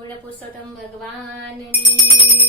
પૂર્ણ પુરુષોત્તમ ભગવાનની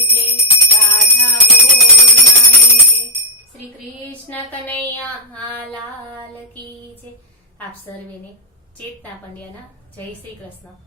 જય, રાધા ગોરાણી જય, શ્રી કૃષ્ણ કનૈયા લાલ કી જય. આપ સર્વેને ચેતના પંડ્યાના જય શ્રી કૃષ્ણ.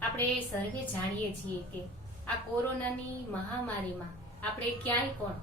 આપણે સર્વે જાણીએ છીએ કે આ કોરોનાની મહામારીમાં આપણે ક્યાંય પણ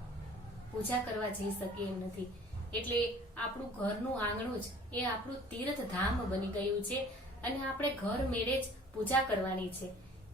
પૂજા કરવા જઈ શકીએ એમ નથી. એટલે આપણું ઘરનું આંગણું જ એ આપણું તીર્થધામ બની ગયું છે અને આપણે ઘર મેળે જ પૂજા કરવાની છે.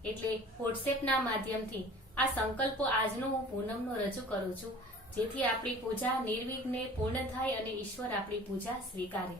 એટલે વોટ્સએપના માધ્યમથી આ સંકલ્પો આજનો હું પૂનમનો રજૂ કરું છું, જેથી આપણી પૂજા નિર્વિઘ્ને પૂર્ણ થાય અને ઈશ્વર આપણી પૂજા સ્વીકારે.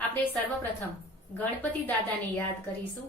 આપણે સર્વપ્રથમ ગણપતિ દાદાને યાદ કરીશું,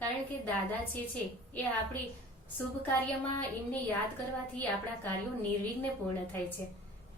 કારણ કે દાદા જે છે એ આપણી શુભ કાર્યમાં એમને યાદ કરવાથી આપણા કાર્યો નિર્વિઘ્ને પૂર્ણ થાય છે.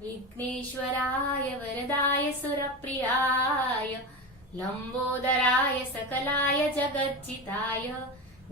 વિઘ્નેશ્વરાય વરદાય સુરપ્રિયાય લંબોદરાય સકલાય જગज्जिताय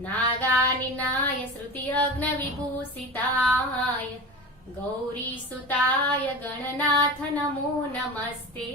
નાગાનિનાય શ્રુતિયજ્ઞ વિભૂષિતાય ગૌરીસુતાય ગણનાથ નમો નમસ્તે.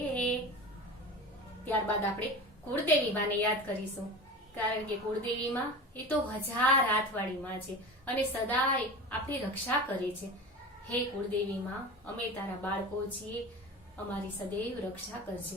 ત્યારબાદ આપણે કુળદેવી માને યાદ કરીશું, કારણ કે કુળદેવી માં એ તો 1000 હાથવાળી માં છે અને સદાય આપણી રક્ષા કરે છે. હે કુળદેવી માં, અમે તારા બાળકો છીએ, અમારી સદૈવ રક્ષા કરજે.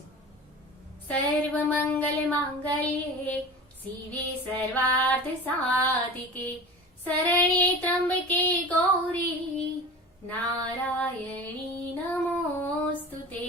સર્વ મંગલ માંગલ્યે શિવે સર્વાર્થ સાધિકે શરણ્યે ત્રંબકે ગૌરી નારાયણી નમોસ્તુતે.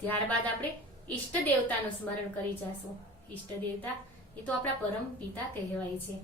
ત્યારબાદ આપણે ઈષ્ટ દેવતાનું સ્મરણ કરી જાશું. ઈષ્ટ દેવતા એ તો આપણા પરમ પિતા કહેવાય છે.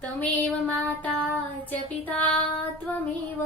તમેવ માતા ચ પિતા ત્વમેવ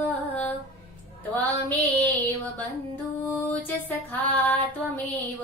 ત્વમેવ બંધુ ચ સખા ત્વમેવ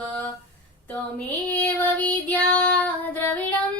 ત્વમેવ વિદ્યા દ્રવિડમ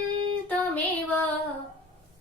ત્વમેવ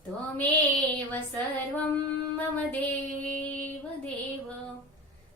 ત્વમેવ સર્વમ મમ દેવ દેવ.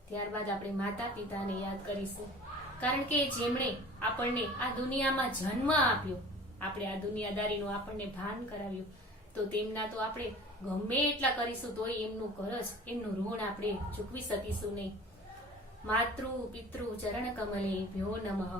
ત્યારબાદ આપણે માતા પિતાને યાદ કરીશું, કારણ કે જેમણે આપણને આ દુનિયામાં જન્મ આપ્યો, આપણે આ દુનિયાદારીનું આપણને ભાન કરાવ્યું, તો તેમના તો આપણે ગમે એટલા કરીશું તોય એમનું કરજ, એમનું ઋણ આપણે ચૂકવી શકીશું નહીં. માતૃ પિતૃ ચરણ કમલે ભ્યો નમઃ.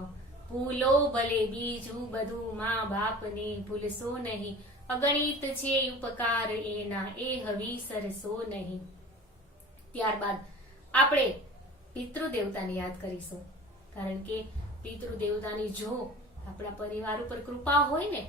ભૂલો ભલે બીજું બધું મા બાપને ભૂલશો નહીં, અગણિત છે ઉપકાર એના એ હવિસરશો નહીં. ત્યારબાદ આપણે પિતૃ દેવતાને યાદ કરીશું, કારણ કે પિતૃ દેવતાની જો આપણા પરિવાર ઉપર કૃપા હોય ને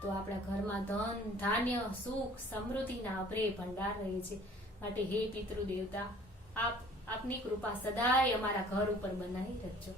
તો આપણા ઘરમાં ધન ધાન્ય સુખ સમૃદ્ધિના અભરે ભંડાર રહે છે. માટે હે પિતૃ દેવતા, આપની કૃપા સદાય અમારા ઘર ઉપર બનાવી રાખજો.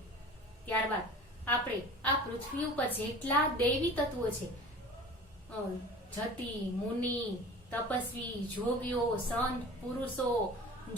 ત્યારબાદ આપણે આ પૃથ્વી ઉપર જેટલા દૈવી તત્વો છે, જતી મુનિ તપસ્વી જોગીઓ સંત પુરુષો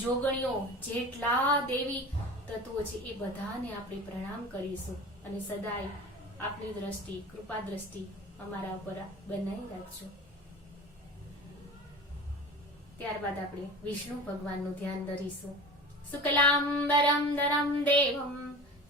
જોગણીઓ, જેટલા દેવી તત્વો છે એ બધાને આપણે પ્રણામ કરીશું અને સદાય આપની દ્રષ્ટિ કૃપા દ્રષ્ટિ અમારા ઉપર બનાવી રાખજો. ત્યારબાદ આપણે વિષ્ણુ ભગવાનનું ધ્યાન ધરીશું. શુક્લાંબરમ ધરમ દેવમ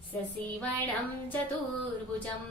શશિવર્ણમ ચતુર્ભુજમ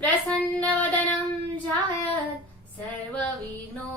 પ્રસન્નવદનમ જાયત સર્વવિઘ્નોપજાયતે.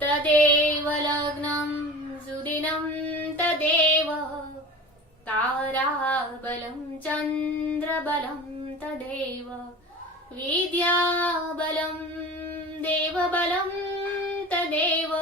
તદેવ લગ્નમ સુદિનમ તદેવ તારાબલમ ચંદ્રબલમ તદેવ વિદ્યાબલમ દેવબલમ તદેવ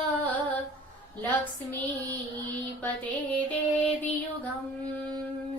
લક્ષ્મીપતે દેદિયુગમ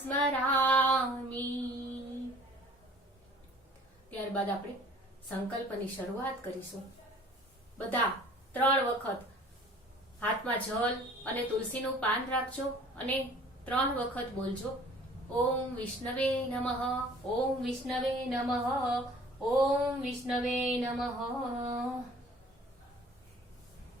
સ્મરામી. ત્યારબાદ આપણે સંકલ્પની શરૂઆત કરીશું. બધા 3 વખત હાથમાં જલ અને તુલસીનું પાન રાખજો અને 3 વખત બોલજો, ઓમ વિષ્ણવે નમઃ, ઓમ વિષ્ણવે નમઃ, ઓમ વિષ્ણવે નમઃ.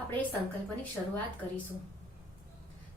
આપણે સંકલ્પની શરૂઆત કરીશું.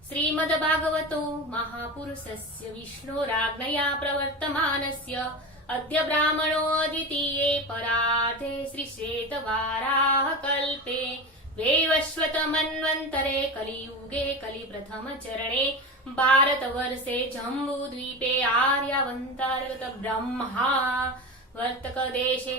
શ્રીમદ ભાગવતો મહાપુરુષસ્ય વિષ્ણોરાજ્ઞયા પ્રવર્તમાનસ્ય અદ્ય બ્રાહ્મણો દ્વિતીયે પરાર્ધે શ્રી શ્વેતવારાહ કલ્પે વૈવસ્વત મન્વંતરે કલિયુગે કલિ પ્રથમ ચરણે ભારત વર્ષે જંબુ દ્વીપે આર્યાવંતર્ગત બ્રહ્મા વર્તક દેશે.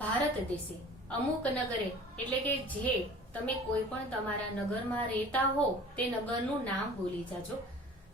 ભારત દેશે અમુક નગરે, એટલે કે જે તમે કોઈ પણ તમારા નગરમાં રહેતા હો તે નગરનું નામ ભૂલી જાજો.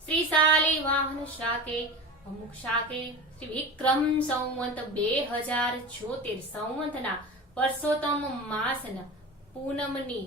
શ્રી શાલિવાહન શાકે અમુક શાકે શ્રી વિક્રમ સંવંત 2074 સંવંતના પરસોત્તમ માસના પૂનમની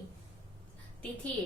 તિથિએ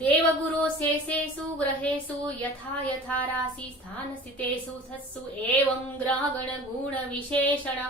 દેવગુરો શેષેષુ ગ્રહેષુ યથા યથા રાશિ સ્થાન સ્થિતેષુ થત્સુ એવં ગ્રહ ગણ ગુણ વિશેષણ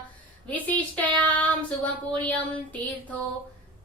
વિશિષ્ટયામ શુભ પુણ્યમ તીર્થો.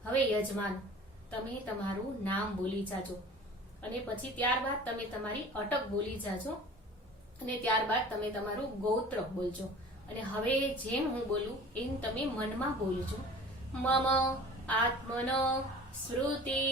હવે યજમાન તમે તમારું નામ બોલી જાજો અને પછી ત્યારબાદ તમે તમારી અટક બોલી જાજો અને ત્યારબાદ તમે તમારું ગોત્ર બોલજો. અને હવે જેમ હું બોલું એમ તમે મનમાં બોલજો. મમ આત્મન સ્મૃતિ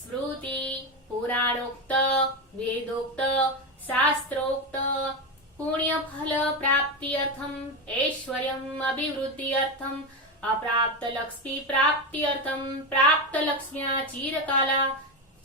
સ્મૃતિ પુરાણોક્ત વેદોક્ત શાસ્ત્રોક્ત પુણ્ય ફલ પ્રાપ્ત્યર્થમ ઐશ્વર્યમ અભિવૃદ્ધ્યર્થમ અપ્રાપ્ત લક્ષ્મી પ્રાપ્ત્યર્થમ પ્રાપ્ત લક્ષ્મ્યા ચિરકાલા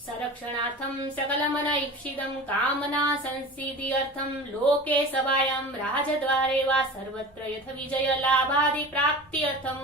સંરક્ષણાર્થમ સકલમનૈક્ષિતમ કામના સંસિદ્ધ્યર્થમ લોકે સભાયામ રાજદ્વારે વા સર્વત્ર યથ વિજય લાભાદિ પ્રાપ્ત્યર્થમ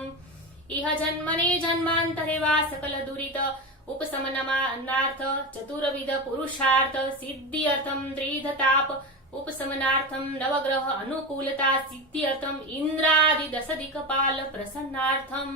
ઇહ જન્મને જન્માંતરે વા સકલ દુરિત ઉપશમનાર્થ ચતુર્વિધ પુરુષાર્થ સિદ્ધ્યર્થમ ત્રિધતાપ ઉપશમનાર્થમ નવગ્રહ અનુકૂલતા સિદ્ધ્યર્થમ ઇન્દ્રાદિ દશદિક્પાલ પ્રસન્નાર્થમ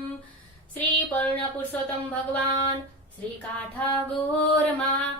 શ્રી પૂર્ણ પુરુષોત્તમ ભગવાન શ્રી કાઠાગોરમાં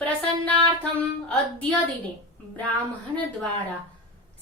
પ્રસન્નાર્થમ અદ્ય દિને બ્રાહ્મણ દ્વારા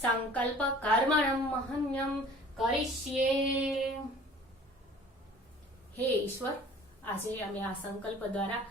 સંકલ્પ કર્મણમ મહન્યમ કરિષ્યે. હે ઈશ્વર, આજે અમે આ સંકલ્પ દ્વારા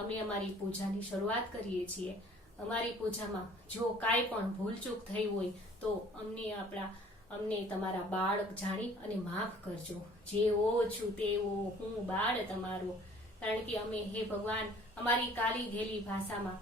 અમે અમારી પૂજાની શરૂઆત કરીએ છીએ. અમારી પૂજામાં જો કાંઈ પણ ભૂલચૂક થઈ હોય તો અમને તમારા બાળ જાણી અને માફ કરજો. જેવો છું તેવો હું બાળ તમારો. કારણ કે અમે હે ભગવાન અમારી કાલી ઘેલી ભાષામાં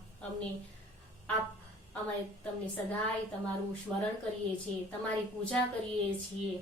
અમે તમને સદાય તમારું સ્મરણ કરીએ છીએ, તમારી પૂજા કરીએ છીએ.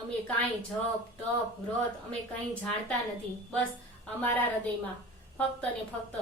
અમે કાંઈ જપ તપ વ્રત અમે કંઈ જાણતા નથી. બસ અમારા હૃદયમાં ફક્ત ને ફક્ત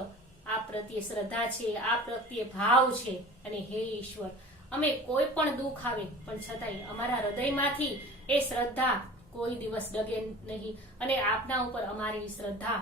આ પ્રત્યે શ્રદ્ધા છે, આ પ્રત્યે ભાવ છે. અને હે ઈશ્વર, અમે કોઈ પણ દુઃખ આવે પણ છતાંય અમારા હૃદયમાંથી એ શ્રદ્ધા કોઈ દિવસ ડગે નહીં અને આપના ઉપર અમારી શ્રદ્ધા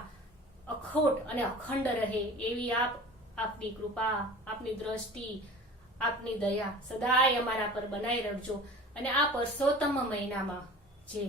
અખોટ અને અખંડ રહે એવી આપની કૃપા, આપની દ્રષ્ટિ, આપની દયા સદાય અમારા પર બનાવી રાખજો. અને આ પુરુષોત્તમ મહિનામાં જે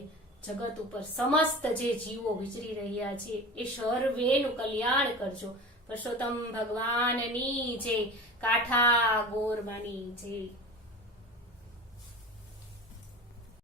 જગત ઉપર સમસ્ત જે જીવો વિચરી રહ્યા છે એ સર્વેનું કલ્યાણ કરજો. પુરુષોત્તમ ભગવાનની જય, કાઠા ગોરમાની જય.